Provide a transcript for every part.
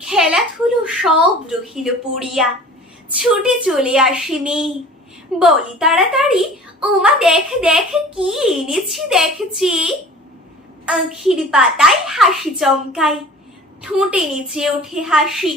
খেলাধুলো সব রহিল পড়িয়া, ছুটে চলে আসে মেয়ে, বলি তাড়াতাড়ি ওমা দেখ দেখ কি এনেছি দেখছি। আখির পাতায় হাসি চমকাই, ঠোঁটে নিচে ওঠে হাসি,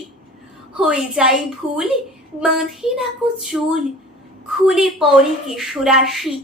হয়ে যায় ভুল বাঁধে না কো চুল, খুলে পড়ে কেশরাশি।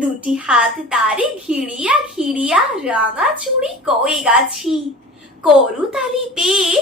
দুটি হাত তারে ঘিরিয়া ঘিরিয়া রাঙা চুড়ি কয়ে গাছি, করতালি পেয়ে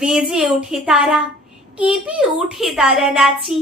বেজে ওঠে তারা, কেঁপে ওঠে তারা নাচি।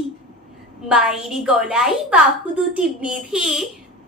মায়ের গলায় বাহু দুটি বেঁধে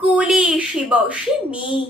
কোলে এসে বসে মেয়ে,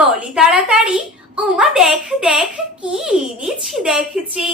বলে তাড়াতাড়ি ওমা দেখ দেখ কি এনেছি দেখছি।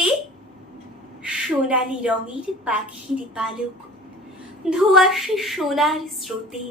সোনালি রঙের পাখির পালক ধোঁয়াশে সোনার স্রোতে,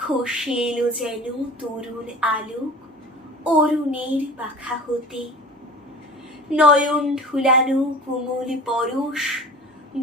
খসে এলো যেন তরুণ আলোক অরুণের পাখা হতে। নয়ন ঢুলানো কোমল পরশ,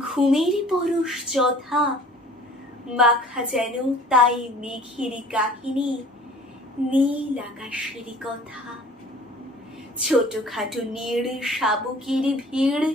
ঘুমের পরশ যথা, মাখা যেন তাই মেঘের কাহিনী, নীল আকাশের কথা। ছোটখাটো নীড় শাবকের ভিড়,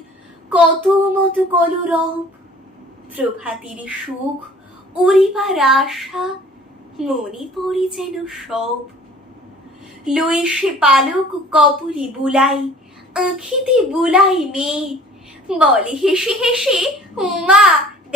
কত মতো কলরব, প্রভাতের সুখ উড়িবার আশা, মনে পড়ে যেন সব। লই সে পালক কপলে বুলাই, আঁখিতে বুলাই মেয়ে, বলে হেসে হেসে ওমা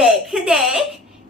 দেখ দেখ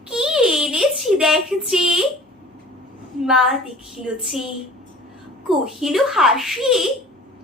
কি এনেছি দেখছি। মা দেখিল যে, কহিল হাসি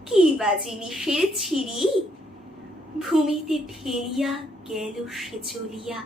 কি বা জিনিসের ছিরি, ভূমিতে ফেলিয়া গেল সে চলিয়া,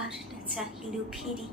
আর না চাহিল ফিরি।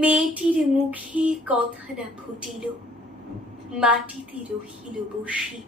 মেয়েটির মুখে কথা না ফুটিল, মাটিতে রহিল বসে,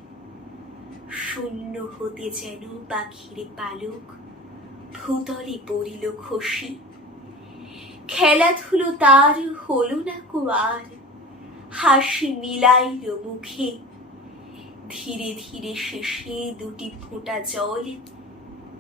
শূন্য হতে যেন পাখির পালক ভূতলে পড়িল খসি। খেলাধুলো তার হলো না কো আর, হাসি মিলাইল মুখে, ধীরে ধীরে শেষে দুটি ফোঁটা জল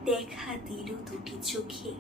দেখা দিল দুটি চোখে।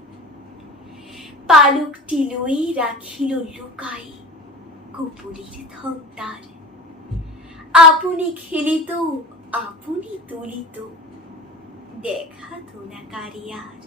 পালকটি লই রাখিল লুকাই গোপনের ধন তার, আপনি খেলিত আপনি তুলিত, দেখা তো না কারে আর।